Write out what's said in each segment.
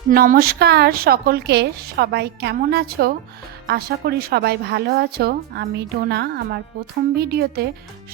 নমস্কার সকলকে। সবাই কেমন আছো? আশা করি সবাই ভালো আছো। আমি ডোনা, আমার প্রথম ভিডিওতে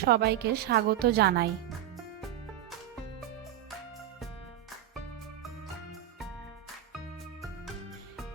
সবাইকে স্বাগত জানাই।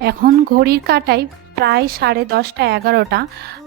এখন ঘড়ির কাঁটায় প্রায় 10:30 11টা।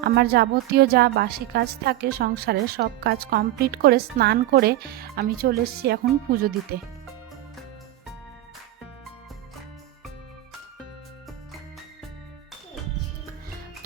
আমার যাবতীয় যা বাসি কাজ থাকে সংসারে সব কাজ কমপ্লিট করে স্নান করে আমি চলে এসেছি এখন পুজো দিতে।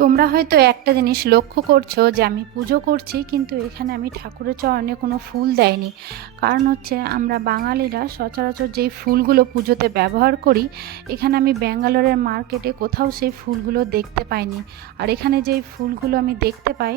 তোমরা হয়তো একটা জিনিস লক্ষ্য করছো যে আমি পুজো করছি, কিন্তু এখানে আমি ঠাকুরের চরণে কোনো ফুল দেয়নি। কারণ হচ্ছে আমরা বাঙালিরা সচরাচর যেই ফুলগুলো পুজোতে ব্যবহার করি, এখানে আমি ব্যাঙ্গালোরের মার্কেটে কোথাও সেই ফুলগুলো দেখতে পাইনি। আর এখানে যেই ফুলগুলো আমি দেখতে পাই,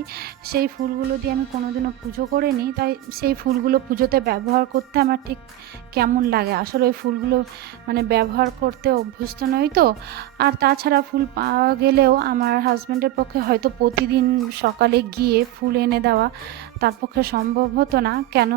সেই ফুলগুলো দিয়ে আমি কোনোদিনও পুজো করিনি। তাই সেই ফুলগুলো পুজোতে ব্যবহার করতে আমার ঠিক কেমন লাগে। আসলে ওই ফুলগুলো ব্যবহার করতে অভ্যস্ত নই তো। আর তাছাড়া ফুল পাওয়া গেলেও আমার হাজব্যান্ডের পক্ষে হয়তো প্রতিদিন সকালে গিয়ে ফুল এনে দেওয়া তার পক্ষে সম্ভব হতো না, কেন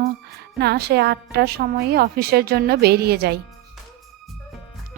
না সে 8টার সময়ই অফিসের জন্য বেরিয়ে যায়।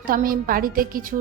তো আমি বাড়িতে কিছু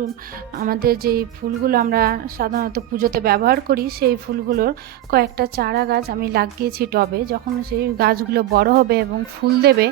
আমাদের যেই ফুলগুলো আমরা সাধারণত পুজোতে ব্যবহার করি, সেই ফুলগুলোর কয়েকটা চারা গাছ আমি লাগিয়েছি টবে। যখন সেই গাছগুলো বড় হবে এবং ফুল দেবে,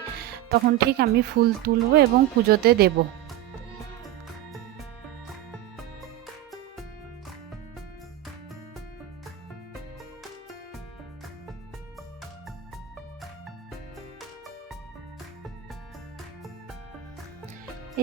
তখন ঠিক আমি ফুল তুলব এবং পুজোতে দেবো।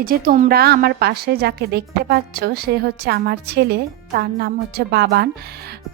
এই যে তোমরা আমার পাশে যাকে দেখতে পাচ্ছ, সে হচ্ছে আমার ছেলে। তার নাম হচ্ছে বাবান।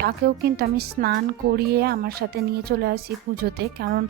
তাকেও কিন্তু আমি স্নান করিয়ে আমার সাথে নিয়ে চলে আসি পুজোতে, কারণ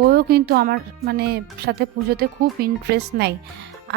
ওও কিন্তু আমার সাথে পুজোতে খুব ইন্টারেস্ট নেয়।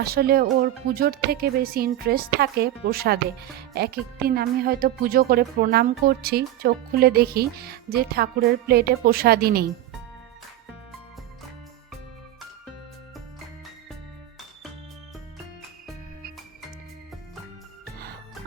আসলে ওর পুজোর থেকে বেশি ইন্টারেস্ট থাকে প্রসাদে। এক এক দিন আমি হয়তো পুজো করে প্রণাম করছি, চোখ খুলে দেখি যে ঠাকুরের প্লেটে প্রসাদই নেই।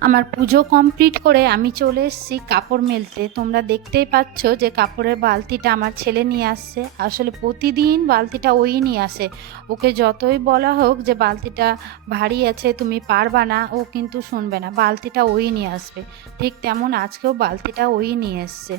আমার পুজো কমপ্লিট করে আমি চলে এসেছি কাপড় মেলতে। তোমরা দেখতেই পাচ্ছ যে কাপড়ের বালতিটা আমার ছেলে নিয়ে আসছে। আসলে প্রতিদিন বালতিটা ওই নিয়ে আসে। ওকে যতই বলা হোক যে বালতিটা ভারী আছে, তুমি পারবা না, ও কিন্তু শুনবে না, বালতিটা ওই নিয়ে আসবে। ঠিক তেমন আজকেও বালতিটা ওই নিয়ে এসছে।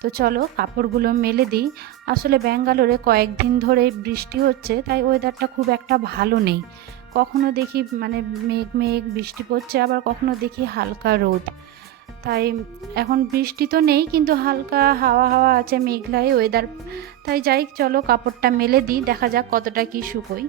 তো চলো কাপড়গুলো মেলে দিই। আসলে ব্যাঙ্গালোরে কয়েকদিন ধরে বৃষ্টি হচ্ছে, তাই ওয়েদারটা খুব একটা ভালো নেই। কখনো দেখি মেঘ মেঘ বৃষ্টি পড়ছে, আবার কখনো দেখি হালকা রোদ। তাই এখন বৃষ্টি তো নেই, কিন্তু হালকা হাওয়া হাওয়া আছে, মেঘলাই ওয়েদার। তাই যাই, চলো কাপড়টা মেলে দিই, দেখা যাক কতটা কি শুকোই।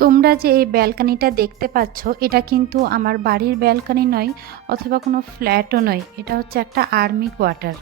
তোমরা যে এই ব্যালকানিটা দেখতে পাচ্ছ, এটা কিন্তু আমার বাড়ির ব্যালকানি নয়, অথবা কোনো ফ্ল্যাটও নয়। এটা হচ্ছে একটা আর্মি কোয়ার্টার।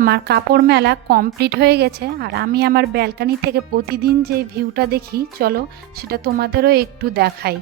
আমার কাপড় মেলা কমপ্লিট হয়ে গেছে, আর আমি আমার ব্যালকানি থেকে প্রতিদিন যে ভিউটা দেখি, চলো সেটা তোমাদেরও একটু দেখাই।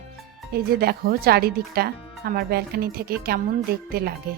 এই যে দেখো চারিদিকটা আমার ব্যালকানি থেকে কেমন দেখতে লাগে।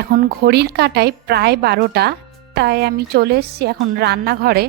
এখন ঘড়ির কাঁটায় প্রায় 12টা। তাই আমি চলে এসেছি এখন রান্নাঘরে।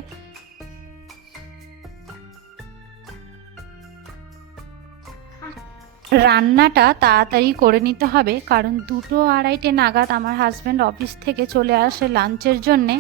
রান্নাটা তাড়াতাড়ি করে নিতে হবে, কারণ 2টো 2:30 নাগাদ আমার হাজব্যান্ড অফিস থেকে চলে আসে লাঞ্চের জন্যে।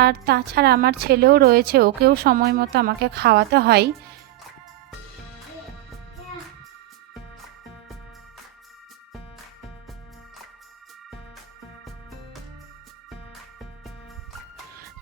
আর তাছাড়া আমার ছেলেও রয়েছে, ওকেও সময় মতো আমাকে খাওয়াতে হয়।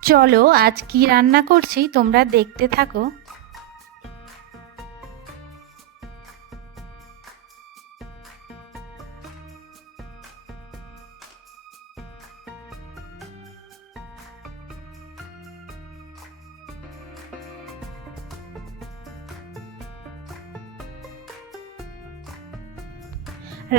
চলো আজ কি রান্না করছি তোমরা দেখতে থাকো।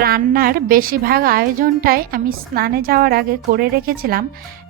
রান্নার বেশিরভাগ আয়োজনটাই আমি স্নানে যাওয়ার আগে করে রেখেছিলাম।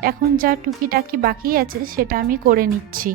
এখন যা টুকিটাকি বাকি আছে সেটা আমি করে নিচ্ছি।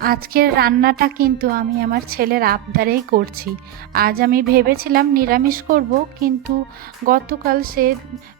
আজকের রান্নাটা কিন্তু আমি আমার ছেলের আবদারেই করছি। আজ আমি ভেবেছিলাম নিরামিষ করব, কিন্তু গতকাল সে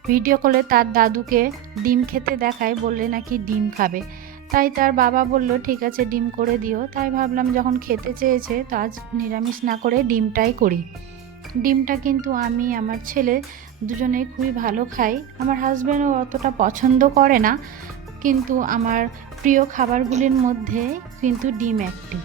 ভিডিও কলে তার দাদুকে ডিম খেতে দেখায়, বললে নাকি ডিম খাবে। তাই তার বাবা বলল ঠিক আছে ডিম করে দিও। তাই ভাবলাম যখন খেতে চেয়েছে তো আজ নিরামিষ না করে ডিমটাই করি। ডিমটা কিন্তু আমি আমার ছেলে দুজনেই খুবই ভালো খাই। আমার হাজব্যান্ডও অতটা পছন্দ করে না, কিন্তু আমার প্রিয় খাবারগুলির মধ্যে কিন্তু ডিম একটি।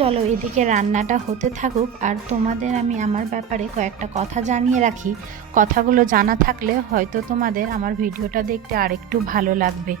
চলো এদিকে রান্নাটা হতে থাকুক, আর তোমাদের আমি আমার ব্যাপারে কয়েকটা কথা জানিয়ে রাখি। কথাগুলো জানা থাকলে হয়তো তোমাদের আমার ভিডিওটা দেখতে আরেকটু ভালো লাগবে।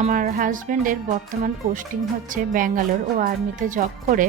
আমার হাজব্যান্ডের বর্তমান পোস্টিং হচ্ছে ব্যাঙ্গালোর, ও আর্মিতে জব করে।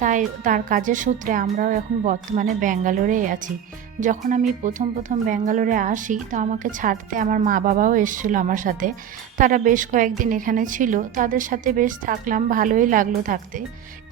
তাই তার কাজের সূত্রে আমরাও এখন বর্তমানে ব্যাঙ্গালোরেই আছি। যখন আমি প্রথম ব্যাঙ্গালোরে আসি তো আমাকে ছাড়তে আমার মা বাবাও এসেছিলো আমার সাথে। তারা বেশ কয়েকদিন এখানে ছিল, তাদের সাথে বেশ থাকলাম, ভালোই লাগলো থাকতে।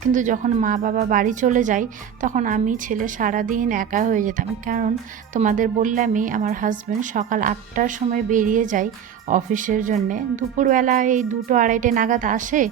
কিন্তু যখন মা বাবা বাড়ি চলে যায় তখন আমি ছেলে সারাদিন একা হয়ে যেতাম। কারণ তোমাদের বললামই আমার হাজব্যান্ড সকাল 8টার সময় বেরিয়ে যায় অফিসের জন্যে, দুপুরবেলা এই 2-2-2:30 নাগাদ আসে,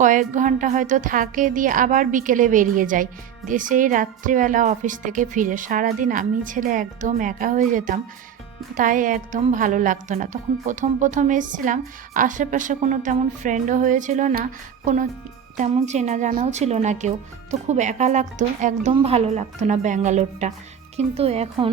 কয়েক ঘন্টা হয়তো থাকে, দিয়ে আবার বিকেলে বেরিয়ে যায়, দিয়ে সেই রাত্রিবেলা অফিস থেকে ফিরে। সারাদিন আমি ছেলে একদম একা হয়ে যেতাম, তাই একদম ভালো লাগতো না। তখন প্রথম এসেছিলাম, আশেপাশে কোনো তেমন ফ্রেন্ডও হয়েছিল না, কোনো তেমন চেনা জানাও ছিল না কেউ, তো খুব একা লাগতো, একদম ভালো লাগতো না ব্যাঙ্গালোরটা। কিন্তু এখন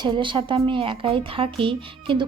ছেলের সাথে আমি একাই থাকি, কিন্তু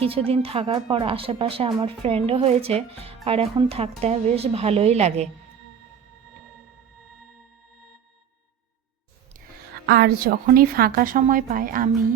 কিছুদিন থাকার পর আশেপাশে আমার ফ্রেন্ডও হয়েছে, আর এখন থাকতে বেশ ভালোই লাগে। আর যখনই ফাঁকা সময় পাই আমি,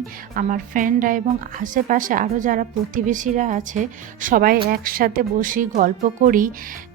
আমার ফ্রেন্ডরা এবং আশেপাশে আরও যারা প্রতিবেশীরা আছে সবাই একসাথে বসি, গল্প করি,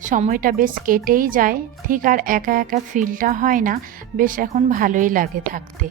সময়টা বেশ কেটেই যায়, ঠিক আর একা একা ফিলটা হয় না, বেশ এখন ভালোই লাগে থাকতে।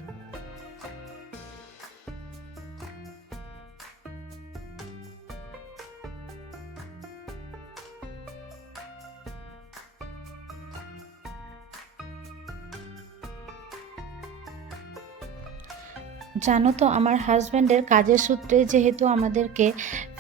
জানো তো আমার হাজব্যান্ডের কাজের সূত্রে যেহেতু আমাদেরকে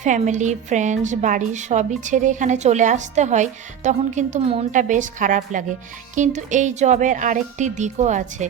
ফ্যামিলি, ফ্রেন্ডস, বাড়ি সবই ছেড়ে এখানে চলে আসতে হয়, তখন কিন্তু মনটা বেশ খারাপ লাগে। কিন্তু এই জবের আরেকটি দিকও আছে,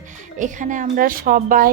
এখানে আমরা সবাই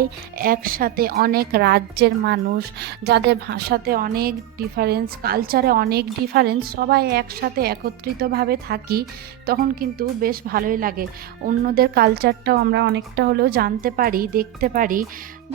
একসাথে, অনেক রাজ্যের মানুষ, যাদের ভাষাতে অনেক ডিফারেন্স, কালচারে অনেক ডিফারেন্স, সবাই একসাথে একত্রিতভাবে থাকি, তখন কিন্তু বেশ ভালোই লাগে। অন্যদের কালচারটাও আমরা অনেকটা হলেও জানতে পারি, দেখতে পারি।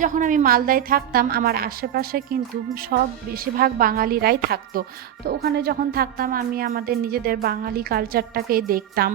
যখন আমি মালদায় থাকতাম আমার আশেপাশে কিন্তু সব বেশিরভাগ বাঙালিরাই থাকতো, তো ওখানে যখন থাকতাম আমি আমাদের নিজেদের বাঙালি কালচারটাকেই দেখতাম।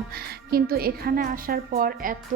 কিন্তু এখানে আসার পর এত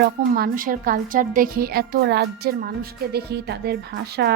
রকম মানুষের কালচার দেখি, এত রাজ্যের মানুষকে দেখি, তাদের ভাষা,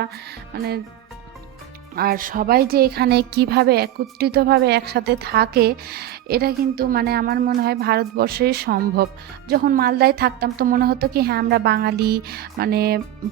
মানে আর সবাই যে এখানে কিভাবে একত্রিতভাবে একসাথে থাকে, এটা কিন্তু মানে আমার মনে হয় ভারতবর্ষেই সম্ভব। যখন মালদায় থাকতাম তো মনে হতো কি হ্যাঁ আমরা বাঙালি, মানে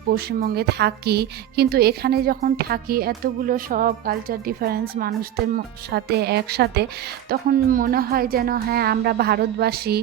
পশ্চিমবঙ্গে থাকি, কিন্তু এখানে যখন থাকি এতগুলো সব কালচার ডিফারেন্স মানুষদের সাথে একসাথে, তখন মনে হয় যেন হ্যাঁ আমরা ভারতবাসী,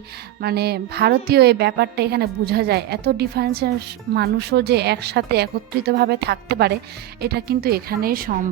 মানে ভারতীয়, এই ব্যাপারটা এখানে বোঝা যায়। এত ডিফারেন্সের মানুষও যে একসাথে একত্রিতভাবে থাকতে পারে, এটা কিন্তু এখানেই সম্ভব।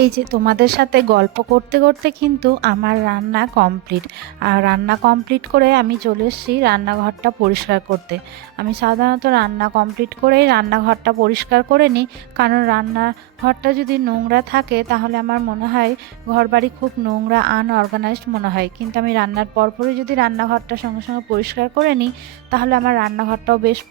এই যে তোমাদের সাথে গল্প করতে করতে কিন্তু আমার রান্না কমপ্লিট। আর রান্না কমপ্লিট করে আমি চলে এসেছি রান্নাঘরটা পরিষ্কার করতে। আমি সাধারণত রান্না কমপ্লিট করেই রান্নাঘরটা পরিষ্কার করে নিই, কারণ রান্নাঘরটা যদি নোংরা থাকে তাহলে আমার মনে হয় ঘরবাড়ি খুব নোংরা, আনঅর্গানাইজড মনে হয়। কিন্তু আমি রান্নার পরপরই যদি রান্নাঘরটা সঙ্গে সঙ্গে পরিষ্কার করে নিই, তাহলে আমার রান্নাঘরটাও বেশ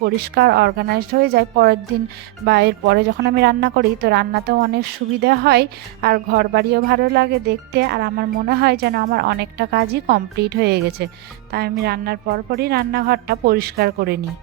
পরিষ্কার, অর্গানাইজড হয়ে যায়। পরের দিন বা এর পরে যখন আমি রান্না করি তো রান্নাতেও অনেক সুবিধা হয়, আর ঘর বাড়িও ভালো লাগে দেখতে, আর আমার মনে হয় যেন আমার অনেকটা কাজই কমপ্লিট হয়ে গেছে। তাই আমি রান্নার পরপরই রান্নাঘরটা পরিষ্কার করে নিই।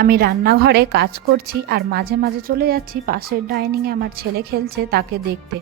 আমি রান্নাঘরে কাজ করছি আর মাঝে মাঝে চলে যাচ্ছি পাশের ডাইনিংয়ে আমার ছেলে খেলছে তাকে দেখতে,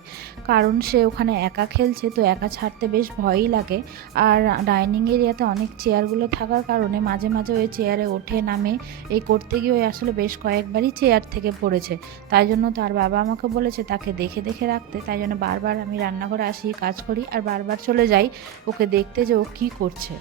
কারণ সে ওখানে একা খেলছে, তো একা ছাড়তে বেশ ভয়ই লাগে। আর ডাইনিং এরিয়াতে অনেক চেয়ারগুলো থাকার কারণে মাঝে মাঝে ওই চেয়ারে ওঠে নামে, এই করতে গিয়ে ওই আসলে বেশ কয়েকবারই চেয়ার থেকে পড়েছে। তাই জন্য তার বাবা আমাকে বলেছে তাকে দেখে দেখে রাখতে, তাই জন্য বারবার আমি রান্নাঘরে আসি, কাজ করি আর বারবার চলে যাই ওকে দেখতে যে ও কী করছে।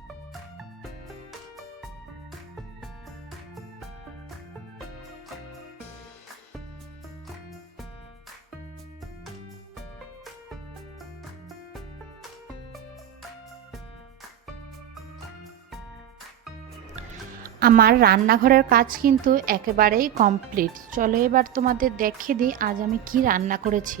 আমার রান্নাঘরের কাজ কিন্তু একেবারেই কমপ্লিট। চলো এবার তোমাদের দেখিয়ে দিই আজ আমি কি রান্না করেছি।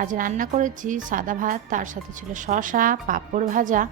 আজ রান্না করেছি সাদা ভাত, তার সাথে ছিল শসা, পাঁপড় ভাজা,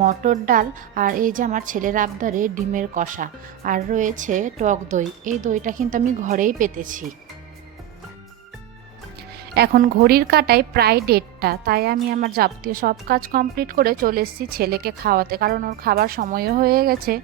মটর ডাল, আর এই যে আমার ছেলের আবদারে ডিমের কষা, আর রয়েছে টক দই। এই দইটা কিন্তু আমি ঘরেই পেতেছি। এখন ঘড়ির কাঁটায় প্রায় 1:30টা, তাই আমি আমার যাবতীয় সব কাজ কমপ্লিট করে চলে এসেছি ছেলেকে খাওয়াতে, কারণ ওর খাবার সময়ও হয়ে গেছে।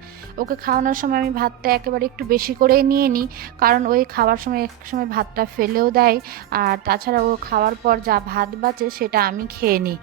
ওকে খাওয়ানোর সময় আমি ভাতটা একেবারে একটু বেশি করেই নিয়ে নিই, কারণ ওই খাওয়ার সময় এক সময় ভাতটা ফেলেও দেয়, আর তাছাড়া ও খাওয়ার পর যা ভাত বাঁচে সেটা আমি খেয়ে নিই।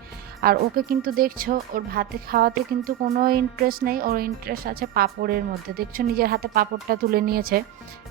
আর ওকে কিন্তু দেখছো ওর ভাতে খাওয়াতে কিন্তু কোনো ইন্টারেস্ট নেই, ওর ইন্টারেস্ট আছে পাঁপড়ের মধ্যে। দেখছো নিজের হাতে পাঁপড়টা তুলে নিয়েছে,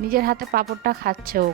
নিজের হাতে পাঁপড়টা খাচ্ছে ও।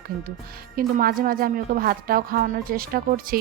কিন্তু মাঝে মাঝে আমি ওকে ভাতটাও খাওয়ানোর চেষ্টা করছি,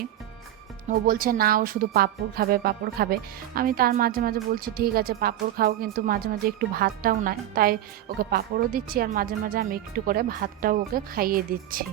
ও বলছে না ও শুধু পাঁপড় খাবে পাঁপড় খাবে। আমি তার মাঝে মাঝে বলছি ঠিক আছে পাঁপড় খাও, কিন্তু মাঝে মাঝে একটু ভাতটাও নয়, তাই ওকে পাঁপড়ও দিচ্ছি আর মাঝে মাঝে আমি একটু করে ভাতটাও ওকে খাইয়ে দিচ্ছি।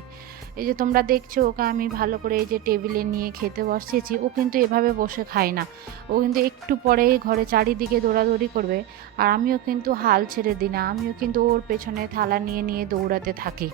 এই যে তোমরা দেখছো ওকে আমি ভালো করে এই যে টেবিলে নিয়ে খেতে বসিয়েছি, ও কিন্তু এভাবে বসে খায় না, ও কিন্তু একটু পরেই ঘরে চারিদিকে দৌড়াদৌড়ি করবে। আর আমিও কিন্তু হাল ছেড়ে দিই না, আমিও কিন্তু ওর পেছনে থালা নিয়ে নিয়ে দৌড়াতে থাকি।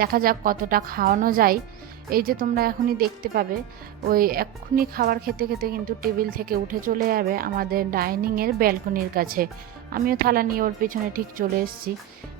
দেখা যাক কতটা খাওয়ানো যায়। এই যে তোমরা এখনই দেখতে পাবে ওই এক্ষুনি খাবার খেতে খেতে কিন্তু টেবিল থেকে উঠে চলে যাবে আমাদের ডাইনিংয়ের ব্যালকনির কাছে। আমিও থালা নিয়ে ওর পিছনে ঠিক চলে এসেছি,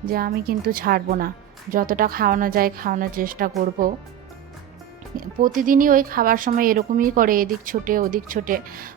যে আমি কিন্তু ছাড়বো না, যতটা খাওয়ানো যায় খাওয়ানোর চেষ্টা করব। প্রতিদিনই ওই খাবার সময় এরকমই করে, এদিক ছোটে ওদিক ছোটে,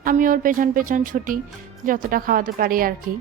আমি ওর পেছন পেছন ছুটি যতটা খাওয়াতে পারি আর কি।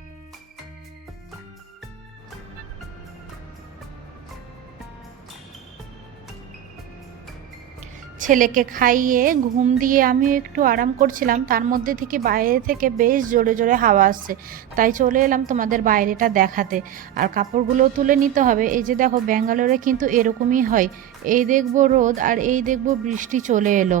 ছেলেকে খাইয়ে ঘুম দিয়ে আমিও একটু আরাম করছিলাম, তার মধ্যে থেকে বাইরে থেকে বেশ জোরে জোরে হাওয়া আসছে, তাই চলে এলাম তোমাদের বাইরেটা দেখাতে। আর কাপড়গুলোও তুলে নিতে হবে। এই যে দেখো ব্যাঙ্গালোরে কিন্তু এরকমই হয়, এই দেখবো রোদ আর এই দেখবো বৃষ্টি চলে এলো।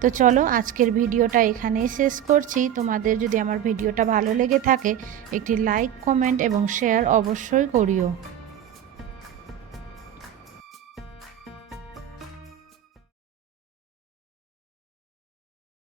তো চলো আজকের ভিডিওটা এখানেই শেষ করছি। তোমাদের যদি আমার ভিডিওটা ভালো লেগে থাকে একটি লাইক, কমেন্ট এবং শেয়ার অবশ্যই করিও।